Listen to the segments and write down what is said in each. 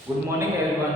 Good morning everyone.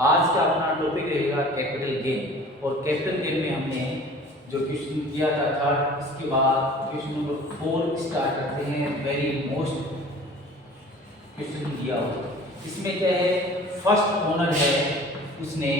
आज का अपना टॉपिक रहेगा कैपिटल गेन। और कैपिटल गेन में हमने जो क्वेश्चन किया था थर्ड, इसके बाद क्वेश्चन नंबर 4 स्टार्ट करते हैं। वेरी मोस्ट क्वेश्चन दिया हो। इसमें क्या है, फर्स्ट ओनर है, उसने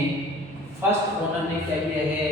फर्स्ट ओनर ने क्या किया है,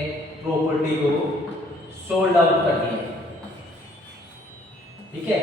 प्रॉपर्टी को सोल्ड आउट कर दिया है। ठीक है,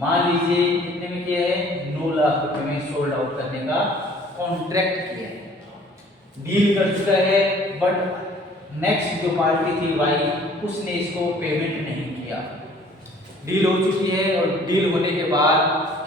मान लीजिए कितने में किया है, 9 लाख रुपए में सोल्ड आउट करने का कॉन्ट्रैक्ट किया है, डील कर चुका है। बट नेक्स्ट जो पार्टी थी वाई, उसने इसको पेमेंट नहीं किया। डील हो चुकी है और डील होने के बाद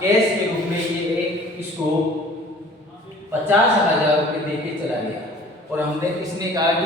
कैश के रूप में ये इसको 50,000 रुपये दे के चला गया। और हमने इसने कहा कि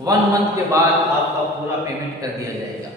1 मंथ के बाद आपका पूरा पेमेंट कर दिया जाएगा।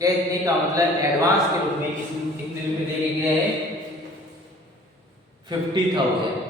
कहने का मतलब एडवांस के रूप में कितने रुपए दे के गया है, 50,000।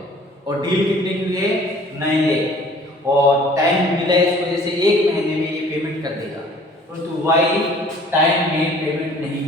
और डील कितने की है, 9 लाख। और टाइम मिला है, इस वजह से 1 महीने में ये पेमेंट कर देगा। परंतु वाई टाइम में पेमेंट नहीं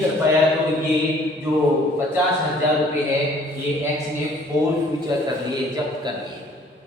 कर पाया तो ये जो 50,000 रुपये है, ये एक्स ने फोर फ्यूचर कर लिए, जब्त कर लिए।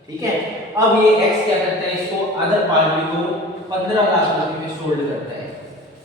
ठीक है, अब ये एक्स क्या करता है, इसको अदर पार्टी को 15 लाख रुपए में सोल्ड करता है।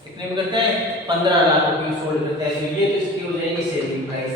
कितने में करता है, 15 लाख रुपए में सोल्ड करता है। तो ये तो इसकी हो जाएगी सेलिंग प्राइस।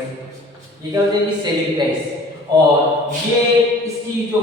ये क्या हो जाएगी, सेलिंग प्राइस। और ये इसकी जो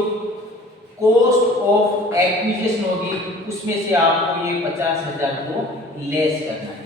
कॉस्ट ऑफ एक्विजिशन होगी, उसमें से आपको ये 50,000 को लेस करना है।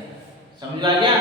समझ आ गया।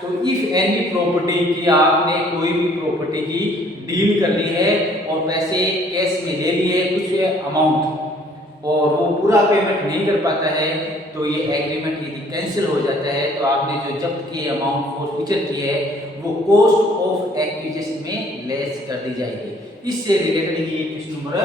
तो इफ एनी प्रॉपर्टी की, आपने कोई भी प्रॉपर्टी की डील कर ली है और पैसे कैश में ले लिए कुछ अमाउंट, और वो पूरा पेमेंट नहीं कर पाता है, तो ये एग्रीमेंट यदि कैंसिल हो जाता है, तो आपने जो जब्त की अमाउंट फॉरफीचर की है, वो कॉस्ट ऑफ एक्विजिशन में लेस कर दी जाएगी। इससे रिलेटेड ये क्वेश्चन नंबर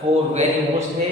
4 वेरी मोस्ट है,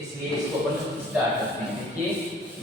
इसलिए इसको अपन स्टार्ट करते हैं। देखिए,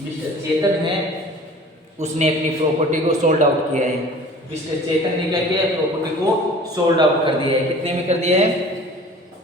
मिस्टर चेतन है, उसने अपनी प्रॉपर्टी को सोल्ड आउट किया है। मिस्टर चेतन ने क्या किया है, प्रॉपर्टी को सोल्ड आउट कर दिया है। कितने में कर दिया है,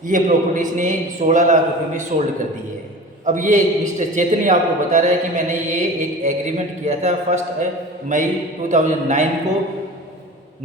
ये प्रॉपर्टी इसने 16 लाख रुपए में सोल्ड कर दी है। अब ये मिस्टर चेतन ही आपको बता रहा है कि मैंने ये एक एग्रीमेंट किया था 1 मई 2009 को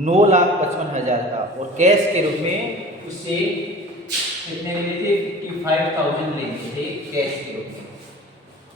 9,55,000 का, और कैश के रूप में उससे कितने ले थे, 55,000 लेते थे कैश के रूप में।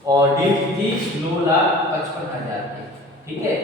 और डील की थी 9,55,000 की। ठीक है,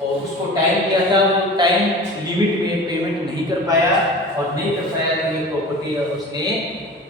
और उसको टाइम दिया था, वो टाइम लिमिट में पेमेंट नहीं कर पाया, और नहीं कर पाया तो ये प्रॉपर्टी उसने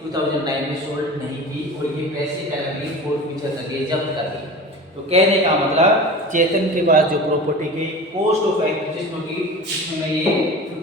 2009 में सोल्ड नहीं की, और ये पैसे क्या लगे, फोर फ्यूचर लगे, जब्त कर दिए। तो कहने का मतलब चेतन के पास जो प्रॉपर्टी की कॉस्ट ऑफ एक्विजिशन होगी, उसमें मैं ये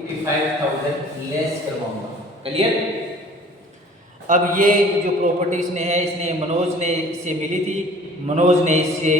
55,000 लेस करवाऊंगा। क्लियर। अब ये जो प्रॉपर्टी इसने है, इसने मनोज ने इससे मिली थी, मनोज ने इससे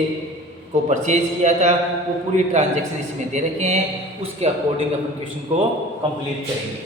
को परचेज किया था, वो पूरी ट्रांजैक्शन इसमें दे रखे हैं, उसके अकॉर्डिंग अपन क्वेश्चन को कंप्लीट करेंगे।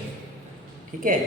ठीक है,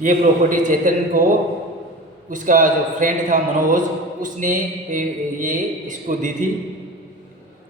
ये प्रॉपर्टी चेतन को उसका जो फ्रेंड था मनोज, उसने ये इसको दी थी,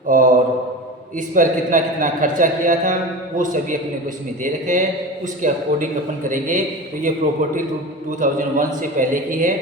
और इस पर कितना कितना खर्चा किया था वो सभी अपने को इसमें दे रखे हैं, उसके अकॉर्डिंग अपन करेंगे। तो ये प्रॉपर्टी 2001 से पहले की है,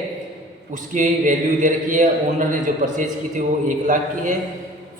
उसकी वैल्यू दे रखी है। ओनर ने जो परचेज की थी वो 1 लाख की है।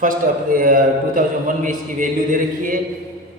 2001 में इसकी वैल्यू दे रखी है।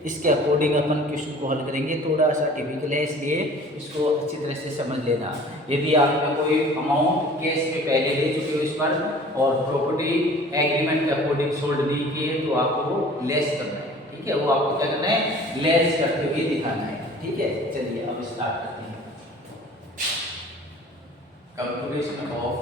इसके अकॉर्डिंग अपन क्वेश्चन को हल करेंगे। थोड़ा सा टिपिकल है, इसलिए इसको अच्छी तरह से समझ लेना। यदि आपने कोई अमाउंट कैश में पहले दे चुके हो इस पर, और प्रॉपर्टी एग्रीमेंट के अकॉर्डिंग सोल्ड दी की है, तो आपको लेस करना है। ठीक है, वो आपको क्या करना है, लेस करते हुए दिखाना है। ठीक है, चलिए अब स्टार्ट करते हैं। Calculation of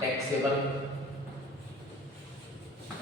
taxable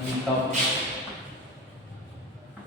income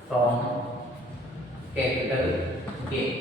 from capital gain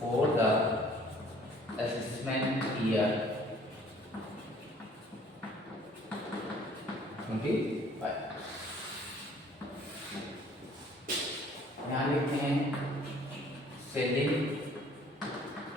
for the assessment year 25। यहाँ लिखते हैं selling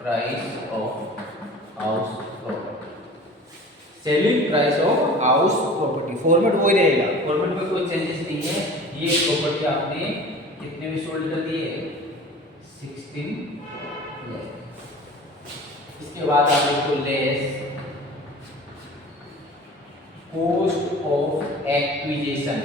price of house property. Selling price of house property, format वही रहेगा, फॉर्मेट में कोई चेंजेस नहीं है। ये प्रॉपर्टी आपने कितने में सोल्ड कर दी है, 16 लाख। इसके बाद आप इसको less cost of acquisition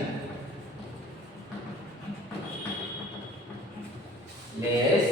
less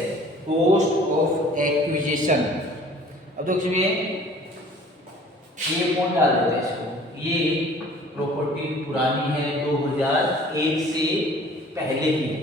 cost of acquisition. अब देखिए ये कौन डाल देते हैं इसको, ये प्रॉपर्टी पुरानी है 2001 से पहले की है,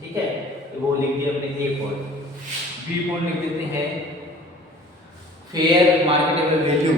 ठीक है, तो वो लिख दिया अपने ए पॉइंट। बी पॉइंट लिख देते हैं फेयर मार्केटेबल वैल्यू,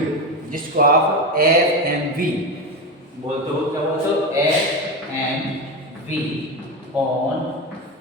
जिसको आप एफ एम वी बोलते हो। क्या बोलते हो? एफ एम वी ऑन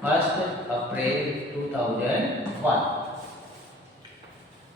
1 अप्रैल 2001।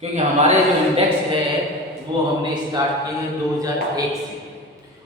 क्योंकि हमारे जो इंडेक्स है वो हमने स्टार्ट किए हैं 2001 से,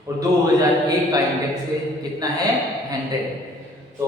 और 2001 का इंडेक्स कितना है? 100। तो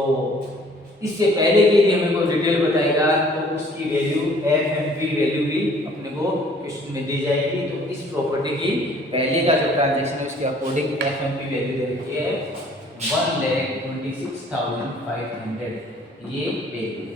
इससे पहले की यदि हमें कोई डिटेल बताएगा तो उसकी वैल्यू एफएमवी वैल्यू भी अपने को क्वेश्चन में दी जाएगी। तो इस प्रॉपर्टी की पहले का जो ट्रांजैक्शन है उसके अकॉर्डिंग एफएमवी वैल्यू दे रखी है 1,26,500 ये वैल्यू,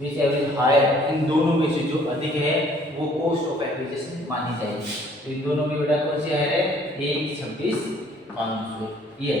विच एवरेज हायर। इन दोनों में से जो अधिक है वो कॉस्ट ऑफ एक्विजिशन मानी जाएगी। तो इन दोनों में बेटा कौन सी हायर है? 1,26,500 ये,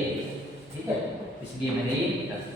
ठीक है, इसलिए मैंने ये रख दी।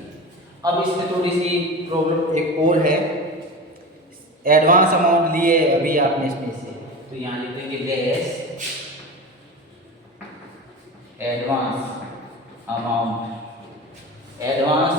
अब इसमें थोड़ी सी प्रॉब्लम एक और है, एडवांस अमाउंट लिए अभी आपने इसमें से, तो यहाँ लिख देंगे लेस एडवांस अमाउंट। एडवांस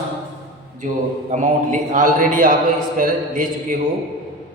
जो अमाउंट ऑलरेडी आप इस पर ले चुके हो,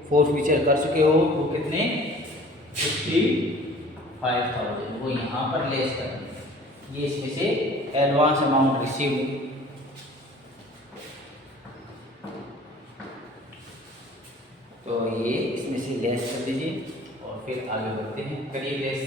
फोरफीचर कर चुके हो, वो कितने? 55,000, वो यहाँ पर लेस कर देंगे। ये इसमें से एडवांस अमाउंट रिसीव, तो ये इसमें से लेस कर दीजिए और फिर आगे बढ़ते हैं। करिए लेस।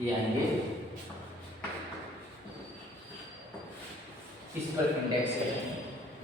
ये आएंगे इस पर इंडेक्स है,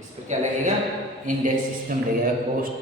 इस पर क्या लगेगा? इंडेक्स सिस्टम लगेगा, cost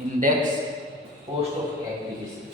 index cost of acquisition.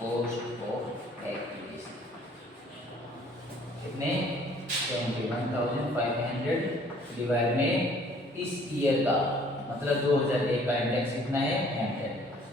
Cost of acquisition कितने? 71,500 डिवाइड में इस ईयर का, मतलब 2001 का इंडेक्स कितना है? 100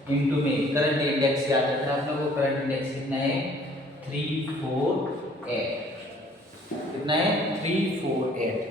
इंटू में करंट इंडेक्स याद रखना आप लोगों को। करंट इंडेक्स कितना है? 348। कितना है? 348।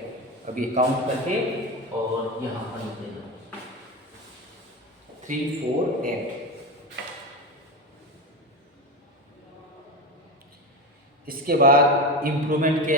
अभी काउंट करके और यहाँ पर लिख देना 348। इसके बाद इम्प्रूवमेंट किया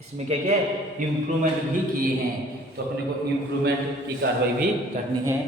इसमें क्या क्या है? इम्प्रूवमेंट भी किए हैं, तो अपने को इम्प्रूवमेंट की कार्रवाई भी करनी है।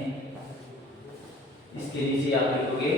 इसके नीचे आप लिखोगे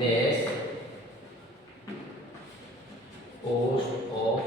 less cost of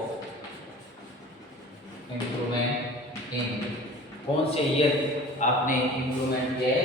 improvement in, कौन से ईयर आपने इम्प्रूवमेंट किया है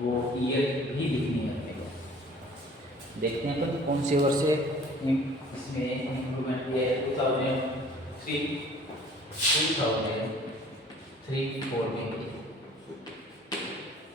वो ईयर भी लिखनी है अपने को। देखते हैं तो कौन से वर्ष से इसमें इम्प्रूवमेंट किया है? 2003, 2003-4 में,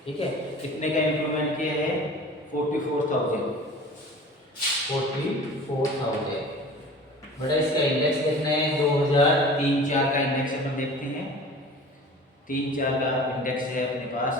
ठीक है। कितने का इम्प्रूवमेंट किया है? 44,000। बड़ा इसका इंडेक्स देखना है 2003-4 का इंडेक्स अपन देखते हैं। 3-4 का इंडेक्स है अपने पास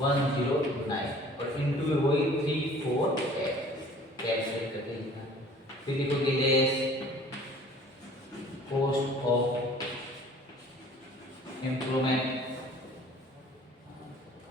109 और इंटू में वही 348 कैलकुलेट करके लिखना। फिर लिखोगे less cost of improvement,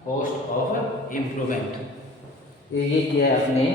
cost of improvement. ये किया है आपने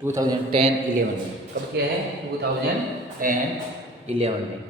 2010-11 में। कब किया है? 2010-11 में।